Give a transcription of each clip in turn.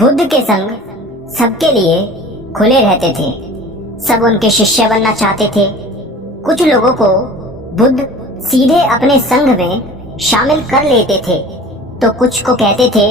बुद्ध के संग सबके लिए खुले रहते थे। सब उनके शिष्य बनना चाहते थे। कुछ लोगों को बुद्ध सीधे अपने संघ में शामिल कर लेते थे, तो कुछ को कहते थे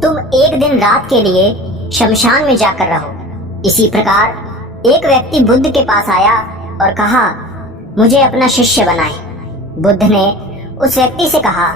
तुम एक दिन रात के लिए शमशान में जाकर रहो। इसी प्रकार एक व्यक्ति बुद्ध के पास आया और कहा, मुझे अपना शिष्य बनाए। बुद्ध ने उस व्यक्ति से कहा,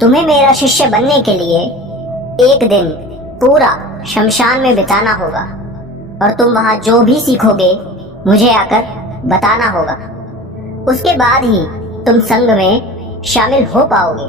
तुम्हें मेरा शिष्य बनने के लिए एक दिन पूरा शमशान में बिताना होगा और तुम वहां जो भी सीखोगे मुझे आकर बताना होगा। उसके बाद ही तुम संघ में शामिल हो पाओगे।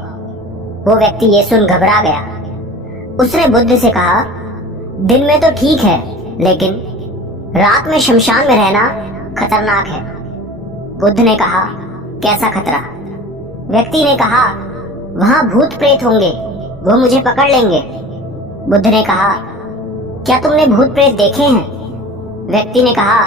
वो व्यक्ति ये सुन घबरा गया। उसने बुद्ध से कहा, दिन में तो ठीक है, लेकिन रात में शमशान में रहना खतरनाक है। बुद्ध ने कहा, कैसा खतरा? व्यक्ति ने कहा, वहां भूत प्रेत होंगे, वो मुझे पकड़ लेंगे। बुद्ध ने कहा, क्या तुमने भूत प्रेत देखे हैं? व्यक्ति ने कहा,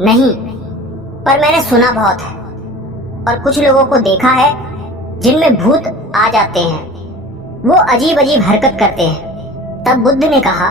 नहीं, पर मैंने सुना बहुत है और कुछ लोगों को देखा है जिनमें भूत आ जाते हैं। वो अजीब अजीब हरकत करते हैं। तब बुद्ध ने कहा,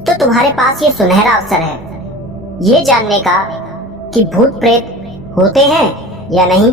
तो तुम्हारे पास ये सुनहरा अवसर है ये जानने का कि भूत प्रेत होते हैं या नहीं।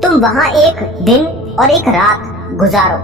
तुम वहां एक दिन और एक रात गुजारो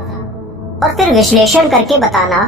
और फिर विश्लेषण करके बताना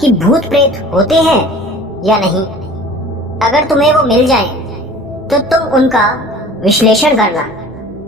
कि भूत प्रेत होते हैं या नहीं। अगर तुम्हें वो मिल जाएं, तो तुम उनका विश्लेषण करना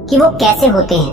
कि वो कैसे होते हैं,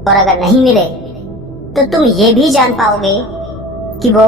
और अगर नहीं मिले तो तुम ये भी जान पाओगे कि वो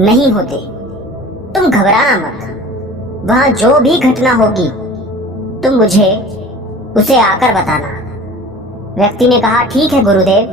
नहीं होते। तुम घबराना मत। वहां जो भी घटना होगी तुम मुझे उसे आकर बताना। व्यक्ति ने कहा, ठीक है गुरुदेव,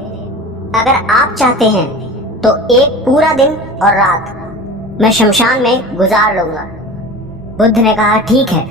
अगर आप चाहते हैं तो एक पूरा दिन और रात मैं शमशान में गुजार लूंगा। बुद्ध ने कहा, ठीक है,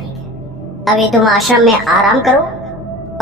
अभी तुम आश्रम में आराम करो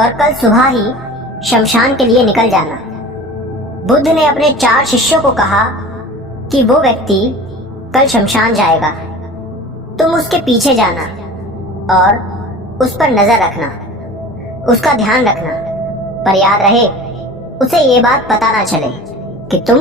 और कल सुबह ही शमशान के लिए निकल जाना। बुद्ध ने अपने 4 शिष्यों को कहा कि वो व्यक्ति कल शमशान जाएगा, तुम उसके पीछे जाना और उस पर नजर रखना, उसका ध्यान रखना, पर याद रहे उसे ये बात पता ना चले कि तुम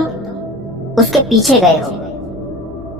उसके पीछे गए हो।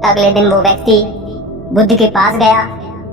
अगले दिन वो व्यक्ति बुद्ध के पास गया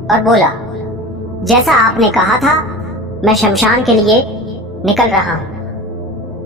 और बोला, जैसा आपने कहा था मैं शमशान के लिए निकल रहा हूं।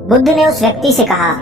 बुद्ध ने उस व्यक्ति से कहा,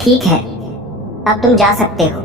ठीक है, अब तुम जा सकते हो।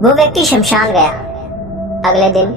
वो व्यक्ति शमशान गया। अगले दिन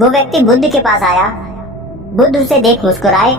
वो व्यक्ति बुद्ध के पास आया। बुद्ध उसे देख मुस्कुराए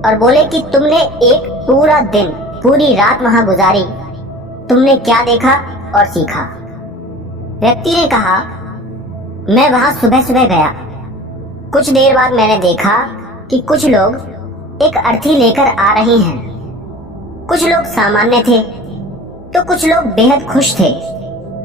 और बोले कि तुमने एक पूरा दिन पूरी रात वहां गुजारी, तुमने क्या देखा और सीखा? व्यक्ति ने कहा, मैं वहां सुबह सुबह गया। कुछ देर बाद मैंने देखा कि कुछ लोग एक अर्थी लेकर आ रहे हैं। कुछ लोग सामान्य थे तो कुछ लोग बेहद खुश थे।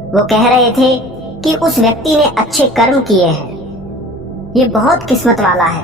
वो कह रहे थे कि उस व्यक्ति ने अच्छे कर्म किए हैं, ये बहुत किस्मत वाला है।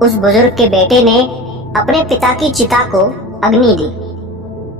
उस बुजुर्ग के बेटे ने अपने पिता की चिता को अग्नि दी।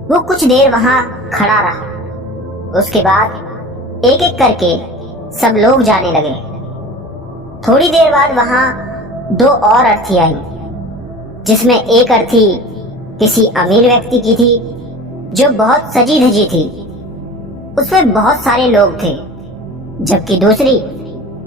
वो कुछ देर वहां खड़ा रहा। उसके बाद एक एक करके सब लोग जाने लगे। थोड़ी देर बाद वहां 2 और अर्थी आई, जिसमें एक अर्थी किसी अमीर व्यक्ति की थी जो बहुत सजी धजी थी। उसमें बहुत सारे लोग थे, जबकि दूसरी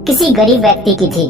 किसी गरीब व्यक्ति की थी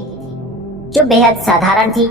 जो बेहद साधारण थी।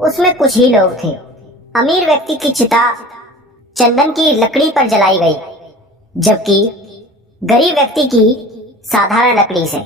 उसमें कुछ ही लोग थे। अमीर व्यक्ति की चिता चंदन की लकड़ी पर जलाई गई, जबकि गरीब व्यक्ति की साधारण लकड़ी से।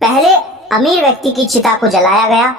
पहले अमीर व्यक्ति की चिता को जलाया गया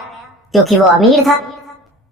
क्योंकि वो अमीर था,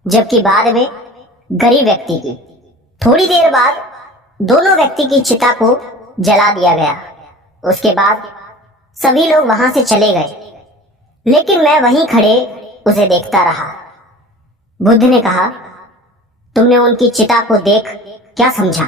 जबकि बाद में गरीब व्यक्ति की। थोड़ी देर बाद दोनों व्यक्ति की चिता को जला दिया गया। उसके बाद सभी लोग वहां से चले गए, लेकिन मैं वहीं खड़े उसे देखता रहा। बुद्ध ने कहा, तुमने उनकी चिता को देख क्या समझा?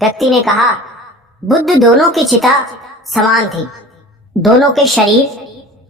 व्यक्ति ने कहा, बुद्ध दोनों की चिता समान थी। दोनों के शरीर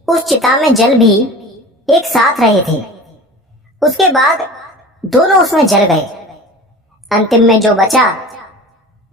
उस चिता में जल भी एक साथ रहे थे। उसके बाद दोनों उसमें जल गए। अंतिम में जो बचा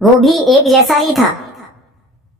वो भी एक जैसा ही था,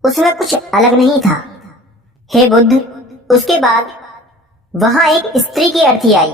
उसमें कुछ अलग नहीं था। हे बुद्ध, उसके बाद वहां एक स्त्री की अर्थी आई।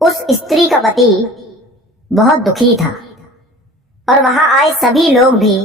उस स्त्री का पति बहुत दुखी था और वहां आए सभी लोग भी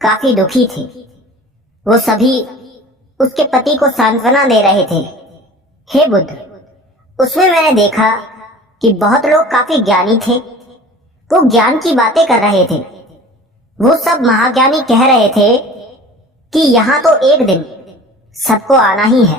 काफी दुखी थे। वो सभी उसके पति को सांत्वना दे रहे थे। हे बुद्ध, उसमें मैंने देखा कि बहुत लोग काफी ज्ञानी थे। वो ज्ञान की बातें कर रहे थे। वो सब महाज्ञानी कह रहे थे कि यहाँ तो एक दिन सबको आना ही है।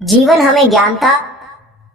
जीवन हमें ज्ञानता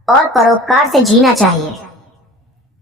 और परोपकार से जीना चाहिए।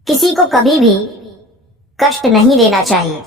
किसी को कभी भी कष्ट नहीं देना चाहिए।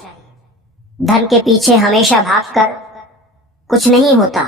धन के पीछे हमेशा भागकर कुछ नहीं होता।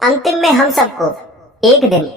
अंतिम में हम सबको एक दिन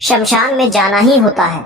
शमशान में जाना ही होता है।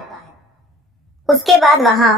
उसके बाद वहां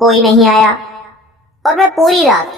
कोई नहीं आया और मैं पूरी रात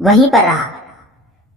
वहीं पर रहा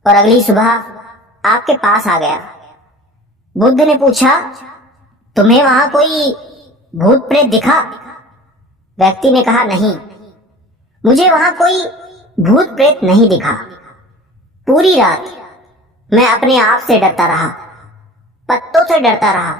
और अगली सुबह आपके पास आ गया। बुद्ध ने पूछा, तुम्हें वहां कोई भूत प्रेत दिखा? व्यक्ति ने कहा, नहीं, मुझे वहां कोई भूत प्रेत नहीं दिखा। पूरी रात मैं अपने आप से डरता रहा, पत्तों से डरता रहा,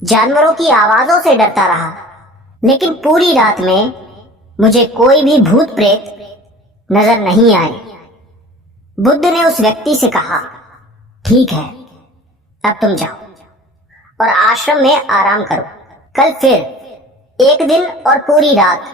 जानवरों की आवाजों से डरता रहा, लेकिन पूरी रात में मुझे कोई भी भूत प्रेत नजर नहीं आए। बुद्ध ने उस व्यक्ति से कहा, ठीक है, अब तुम जाओ और आश्रम में आराम करो। कल फिर एक दिन और पूरी रात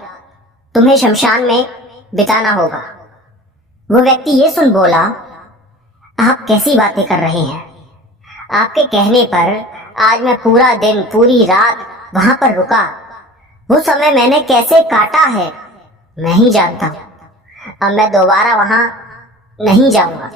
तुम्हें शमशान में बिताना होगा। वो व्यक्ति ये सुन बोला, आप कैसी बातें कर रहे हैं? आपके कहने पर आज मैं पूरा दिन पूरी रात वहां पर रुका। वो समय मैंने कैसे काटा है मैं ही जानता हूं। अब मैं दोबारा वहां नहीं जाऊंगा।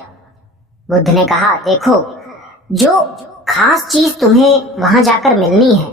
बुद्ध ने कहा, देखो, जो खास चीज तुम्हें वहां जाकर मिलनी है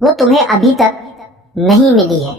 वो तुम्हें अभी तक नहीं मिली है।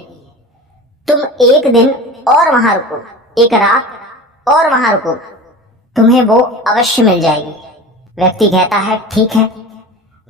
तुम एक दिन और वहां रुको, एक रात और वहां रुको, तुम्हें वो अवश्य मिल जाएगी। व्यक्ति कहता है, ठीक है,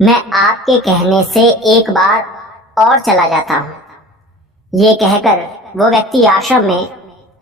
मैं आपके कहने से एक बार और चला जाता हूं। ये कहकर वो व्यक्ति आश्रम में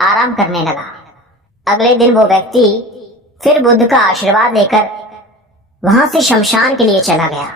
आराम करने लगा। अगले दिन वो व्यक्ति फिर बुद्ध का आशीर्वाद लेकर वहां से शमशान के लिए चला गया।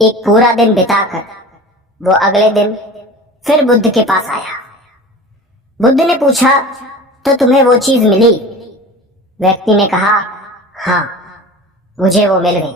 एक पूरा दिन बिताकर वो अगले दिन फिर बुद्ध के पास आया। बुद्ध ने पूछा, तो तुम्हें वो चीज मिली? व्यक्ति ने कहा, हाँ, मुझे वो मिल गई।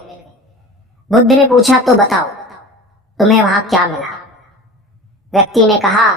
बुद्ध ने पूछा, तो बताओ तुम्हें वहां क्या मिला? व्यक्ति ने कहा,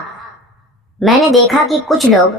मैंने देखा कि कुछ लोग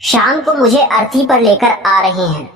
शाम को मुझे अर्थी पर लेकर आ रहे हैं।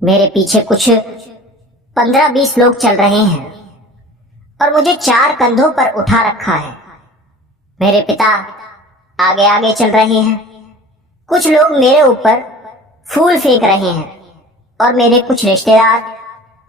मेरे पीछे कुछ 15-20 लोग चल रहे हैं और मुझे 4 कंधों पर उठा रखा है। मेरे पिता आगे आगे चल रहे हैं। कुछ लोग मेरे ऊपर फूल फेंक रहे हैं और मेरे कुछ रिश्तेदार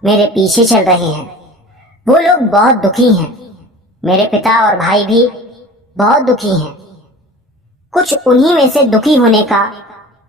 मेरे पीछे चल रहे हैं। वो लोग बहुत दुखी हैं। मेरे पिता और भाई भी बहुत दुखी हैं। कुछ उन्हीं में से दुखी होने का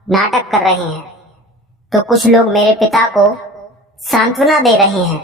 नाटक कर रहे हैं, तो कुछ लोग मेरे पिता को सांत्वना दे रहे हैं।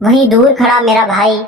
वहीं दूर खड़ा मेरा भाई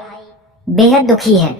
बेहद दुखी है।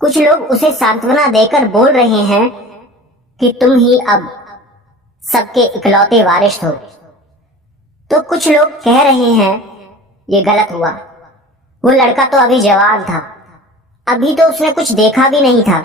कुछ लोग उसे सांत्वना देकर बोल रहे हैं कि तुम ही अब सबके इकलौते वारिस हो। तो कुछ लोग कह रहे हैं ये गलत हुआ। वो लड़का तो अभी जवान था, अभी तो उसने कुछ देखा भी नहीं था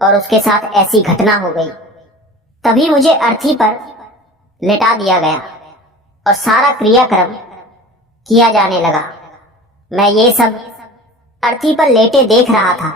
और उसके साथ ऐसी घटना हो गई। तभी मुझे अर्थी पर लेटा दिया गया और सारा क्रियाक्रम किया जाने लगा। मैं ये सब अर्थी पर लेटे देख रहा था।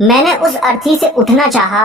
मैंने उस अर्थी से उठना चाहा,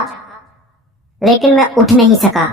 लेकिन मैं उठ नहीं सका।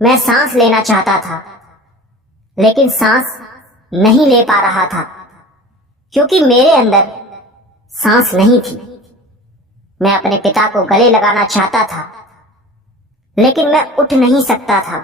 मैं सांस लेना चाहता था, लेकिन सांस नहीं ले पा रहा था, क्योंकि मेरे अंदर सांस नहीं थी। मैं अपने पिता को गले लगाना चाहता था, लेकिन मैं उठ नहीं सकता था।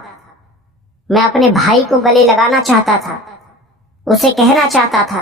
मैं अपने भाई को गले लगाना चाहता था, उसे कहना चाहता था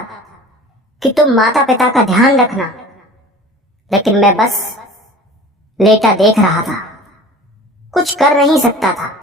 कि तुम माता पिता का ध्यान रखना, लेकिन मैं बस लेटा देख रहा था, कुछ कर नहीं सकता था।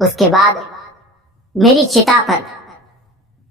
उसके बाद मेरी चिता पर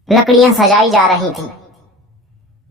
लकड़ियां सजाई जा रही थी।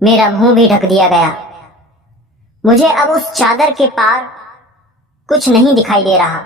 मेरा मुंह भी ढक दिया गया। मुझे अब उस चादर के पार कुछ नहीं दिखाई दे रहा।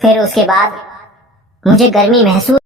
फिर उसके बाद मुझे गर्मी महसूस